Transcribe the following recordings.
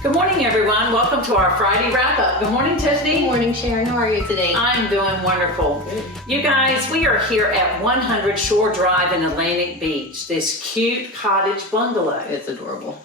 Good morning, everyone. Welcome to our Friday wrap-up. Good morning, Tiffany. Good morning, Sharon. How are you today? I'm doing wonderful. Good. You guys, we are here at 100 Shore Drive in Atlantic Beach, this cute cottage bungalow. It's adorable.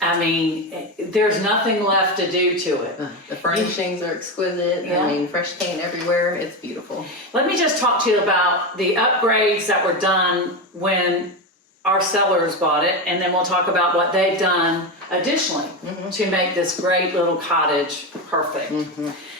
I mean, there's nothing left to do to it. The furnishings are exquisite. Yeah. I mean, fresh paint everywhere. It's beautiful. Let me just talk to you about the upgrades that were done when our sellers bought it, and then we'll talk about what they've done additionally to make this great little cottage perfect.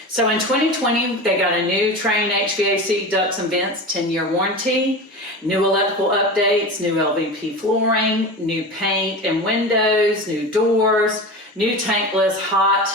So in 2020, they got a new Train HVAC ducts and vents 10-year warranty, new electrical updates, new LVP flooring, new paint and windows, new doors, new tankless hot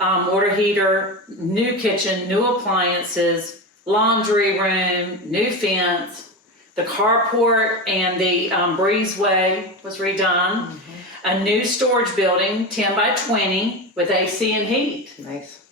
water heater, new kitchen, new appliances, laundry room, new fence. The carport and the breezeway was redone. A new storage building, 10 by 20, with AC and heat. Nice.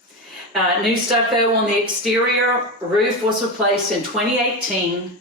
New stucco on the exterior. Roof was replaced in 2018.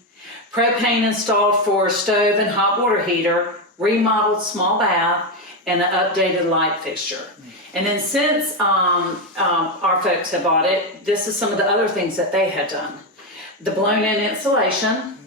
Propane installed for stove and hot water heater. Remodeled small bath and an updated light fixture. And then since our folks have bought it, this is some of the other things that they had done. The blown-in insulation,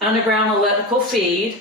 underground electrical feed,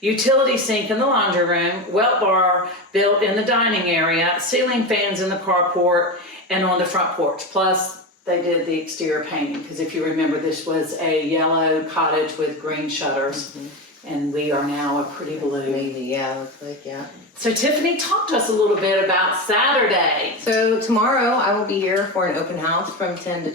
utility sink in the laundry room, wet bar built in the dining area, ceiling fans in the carport and on the front porch. Plus, they did the exterior painting, because if you remember, this was a yellow cottage with green shutters, and we are now a pretty blue. Maybe, yeah, looks like, yeah. So Tiffany, talk to us a little bit about Saturday. So tomorrow I will be here for an open house from 10 to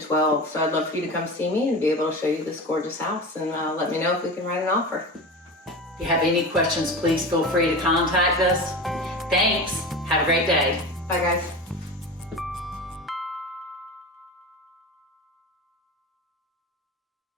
12. So I'd love for you to come see me and be able to show you this gorgeous house and let me know if we can write an offer. If you have any questions, please feel free to contact us. Thanks. Have a great day. Bye, guys.